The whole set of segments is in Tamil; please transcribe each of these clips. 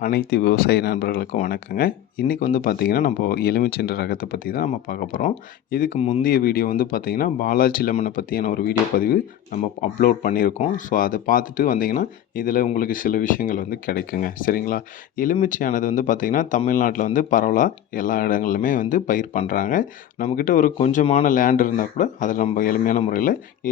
அனைத்து விவசாய நண்பர்களுக்கும் வணக்கங்க. இன்றைக்கி வந்து பார்த்திங்கன்னா, நம்ம எலுமிச்சன்ற ரகத்தை பற்றி தான் நம்ம பார்க்க போகிறோம். இதுக்கு முந்தைய வீடியோ வந்து பார்த்திங்கன்னா, பாலாஜி லெமனை பற்றியான ஒரு வீடியோ பதிவு நம்ம அப்லோட் பண்ணியிருக்கோம். ஸோ அதை பார்த்துட்டு வந்தீங்கன்னா, இதில் உங்களுக்கு சில விஷயங்கள் வந்து கிடைக்குங்க. சரிங்களா? எலுமிச்சையானது வந்து பார்த்திங்கன்னா, தமிழ்நாட்டில் வந்து பரவலாக எல்லா இடங்கள்லுமே வந்து பயிர் பண்ணுறாங்க. நம்மக்கிட்ட ஒரு கொஞ்சமான லேண்ட் இருந்தால் கூட அதை நம்ம எளிமையான முறையில்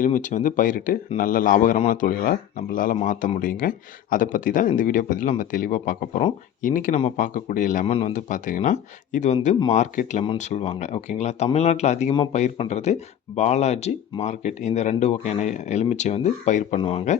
எலுமிச்சை வந்து பயிரிட்டு நல்ல லாபகரமான தொழிலாக நம்மளால் மாற்ற முடியுங்க. அதை பற்றி தான் இந்த வீடியோ பதிவில் நம்ம தெளிவாக பார்க்க போகிறோம். இன்றைக்கி நம்ம பார்க்கக்கூடிய லெமன் வந்து பார்த்திங்கன்னா, இது வந்து மார்க்கெட் லெமன் சொல்லுவாங்க. ஓகேங்களா? தமிழ்நாட்டில் அதிகமாக பயிர் பண்ணுறது பாலாஜி, மார்க்கெட் இந்த 2 வகையான எலுமிச்சை வந்து பயிர் பண்ணுவாங்க.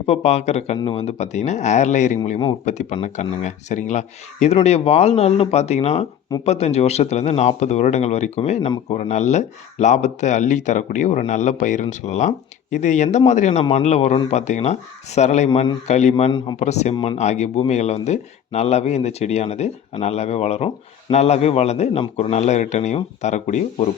இப்போ பார்க்குற கன்று வந்து பார்த்திங்கன்னா, ஏர் லேயரிங் மூலிமா உற்பத்தி பண்ண கன்றுங்க. சரிங்களா? இதனுடைய வாழ்நாள்னு பார்த்திங்கன்னா 35 வருஷத்துலேருந்து 40 வருடங்கள் வரைக்குமே நமக்கு ஒரு நல்ல லாபத்தை அள்ளி தரக்கூடிய ஒரு நல்ல பயிர்னு சொல்லலாம். இது எந்த மாதிரியான மண்ணில் வரும்னு பார்த்தீங்கன்னா, சரளை மண், களிமண், அப்புறம் செம்மண் ஆகிய பூமிகளில் வந்து நல்லாவே இந்த செடியானது நல்லாவே வளரும். நல்லாவே வளர்ந்து நமக்கு ஒரு நல்ல ரிட்டர்னையும் தரக்கூடிய ஒரு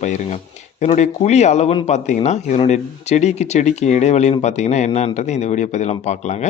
பயிருங்க. இதனுடைய குழி அளவுன்னு பார்த்தீங்கன்னா, இதனுடைய செடிக்கு இடைவெளின்னு பார்த்தீங்கன்னா என்னன்றது இந்த வீடியோ பதிவில் நம்ம பார்க்கலாங்க.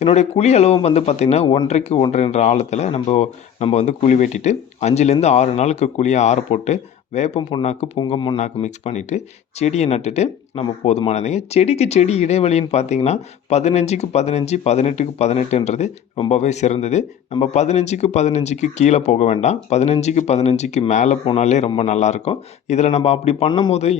இதனுடைய குழி அளவும் வந்து பார்த்திங்கன்னா 1.5க்கு 1.5 ஆழத்தில் நம்ம வந்து குழி வெட்டிட்டு 5லேருந்து 6 நாளுக்கு குழியை ஆற போட்டு வேப்பம் புண்ணாக்கு, புங்கம் புண்ணாக்கு மிக்ஸ் பண்ணிவிட்டு செடியை நட்டுட்டு நம்ம போதுமானதுங்க. செடிக்கு செடி இடைவெளின்னு பார்த்தீங்கன்னா 15க்கு 15, 18க்கு 18ன்றது ரொம்பவே சிறந்தது. நம்ம 15க்கு 15க்கு கீழே போக வேண்டாம். 15க்கு 15க்கு மேலே போனாலே ரொம்ப நல்லாயிருக்கும். இதில் நம்ம அப்படி பண்ணும்போது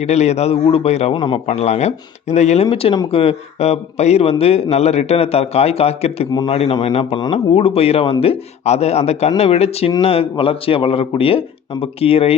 இடையில ஏதாவது ஊடுபயிராகவும் நம்ம பண்ணலாங்க. இந்த எலுமிச்சை நமக்கு பயிர் வந்து நல்ல ரிட்டர்னை காய் காய்க்கிறதுக்கு முன்னாடி நம்ம என்ன பண்ணலாம்னா, ஊடுபயிராக வந்து அந்த கன்றை விட சின்ன வளர்ச்சியாக வளரக்கூடிய நம்ம கீரை,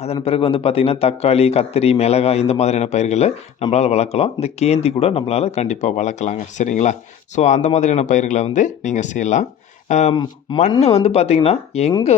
அதன் பிறகு வந்து பார்த்திங்கன்னா தக்காளி, கத்திரி, மிளகாய் இந்த மாதிரியான பயிர்களை நம்மளால் வளர்க்கலாம். இந்த கேந்தி கூட நம்மளால் கண்டிப்பாக வளர்க்கலாங்க. சரிங்களா? ஸோ அந்த மாதிரியான பயிர்களை வந்து நீங்கள் செய்யலாம். மண் வந்து பார்த்திங்கன்னா, எங்கே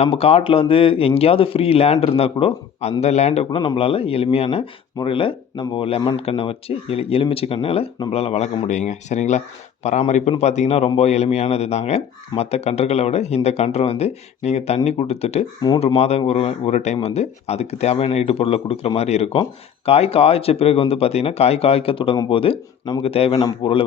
நம்ம காட்டில் வந்து எங்கேயாவது ஃப்ரீ லேண்ட் இருந்தால் கூட அந்த லேண்டை கூட நம்மளால் எளிமையான முறையில் நம்ம லெமன் கன்றை வச்சு எலுமிச்சை கன்றில் நம்மளால் வளர்க்க முடியுங்க. சரிங்களா? பராமரிப்புன்னு பார்த்திங்கன்னா ரொம்ப எளிமையானது தாங்க. மற்ற கன்றுகளை விட இந்த கன்று வந்து நீங்கள் தண்ணி கொடுத்துட்டு 3 மாதம் ஒரு டைம் வந்து அதுக்கு தேவையான இடுபொருளை கொடுக்குற மாதிரி இருக்கும். காய் காய்ச்ச பிறகு வந்து பார்த்திங்கன்னா, காய் காய்க்க தொடங்கும் போது நமக்கு தேவையான பொருளை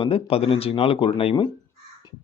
வந்து 15 நாளுக்கு ஒரு டைமு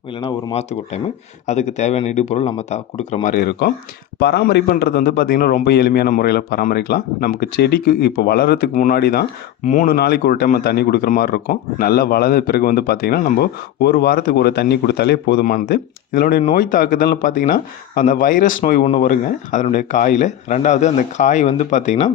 இல்லைனா ஒரு மாதத்துக்கு ஒரு டைமு அதுக்கு தேவையான இடுபொருள் நம்ம கொடுக்குற மாதிரி இருக்கும். பராமரிப்புன்றது வந்து பார்த்திங்கன்னா ரொம்ப எளிமையான முறையில் பராமரிக்கலாம். நமக்கு செடிக்கு இப்போ வளர்கிறதுக்கு முன்னாடி தான் 3 நாளைக்கு ஒரு டைம் தண்ணி கொடுக்குற மாதிரி இருக்கும். நல்லா வளர்ந்த பிறகு வந்து பார்த்திங்கன்னா, நம்ம ஒரு வாரத்துக்கு ஒரு தண்ணி கொடுத்தாலே போதுமானது. இதனுடைய நோய் தாக்குதல்னு பார்த்திங்கன்னா, அந்த வைரஸ் நோய் ஒன்று வருங்க அதனுடைய காயில். 2வது அந்த காய் வந்து பார்த்திங்கன்னா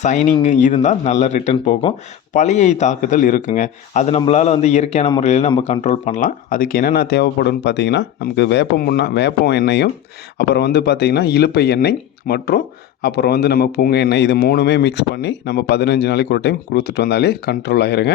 சைனிங் இருந்தால் நல்ல ரிட்டர்ன் போகும். பழைய தாக்குதல் இருக்குங்க. அது நம்மளால் வந்து இயற்கையான முறையில் நம்ம கண்ட்ரோல் பண்ணலாம். அதுக்கு என்னென்ன தேவைப்படும்னு பார்த்தீங்கன்னா, நமக்கு வேப்பம் எண்ணெயும், அப்புறம் வந்து பார்த்திங்கன்னா இலுப்பை எண்ணெய் மற்றும் அப்புறம் வந்து நம்ம பூங்க எண்ணெய் இது 3மே மிக்ஸ் பண்ணி நம்ம 15 நாளைக்கு ஒரு டைம் கொடுத்துட்டு வந்தாலே கண்ட்ரோல் ஆகிருங்க.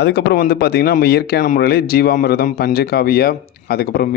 அதுக்கப்புறம் வந்து பார்த்திங்கன்னா, நம்ம இயற்கையான முறையில் ஜீவாமிர்தம், பஞ்சகாவியா, அதுக்கப்புறம்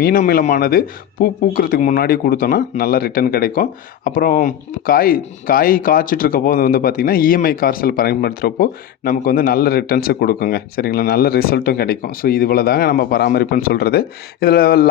மீனமிலமானது பூக்கிறதுக்கு முன்னாடி கொடுத்தோன்னா நல்ல ரிட்டர்ன் கிடைக்கும். அப்புறம் காய் காய்ச்சிட்டு இருக்க போது வந்து பார்த்திங்கன்னா, இஎம்ஐ கார்சல் பயன்படுத்துகிறப்போ நமக்கு வந்து நல்ல ரிட்டர்ன்ஸை கொடுக்குங்க. சரிங்களா? நல்ல ரிசல்ட்டும் கிடைக்கும். ஸோ இது இவ்வளோ தாங்க நம்ம பராமரிப்புன்னு சொல்கிறது. இதில்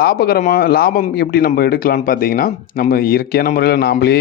லாபம் எப்படி நம்ம எடுக்கலான்னு பார்த்தீங்கன்னா, நம்ம இயற்கையான முறையில் நாம்ளே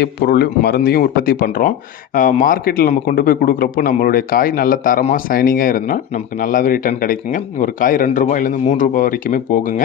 மருந்தையும் உற்பத்தி பண்ணுறோம். மார்க்கெட்டில் நம்ம கொண்டு போய் கொடுக்குறப்போ நம்மளுடைய காய் நல்ல தரமாக சைனிங்காக இருந்ததுன்னா நமக்கு நல்லாவே ரிட்டர்ன் கிடைக்குங்க. ஒரு காய் ₹2 ₹3 வரைக்குமே போகுங்க.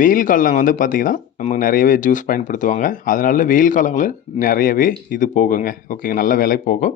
வெயில் காலம் வந்து பார்த்திங்கன்னா நமக்கு நிறையவே ஜூஸ் பயன்படுத்துவாங்க. அதனால வெயில் காலங்களில் நிறையவே இது போகுங்க. ஓகேங்க, நல்ல விலை போகும்.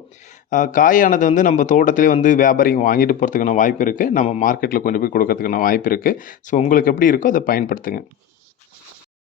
காயானது வந்து நம்ம தோட்டத்திலே வந்து வியாபாரிங்க வாங்கிட்டு போகிறதுக்கான வாய்ப்பு இருக்குது. நம்ம மார்க்கெட்டில் கொண்டு போய் கொடுக்கறதுக்கான வாய்ப்பு இருக்குது. ஸோ உங்களுக்கு எப்படி இருக்கோ அதை பயன்படுத்துங்க.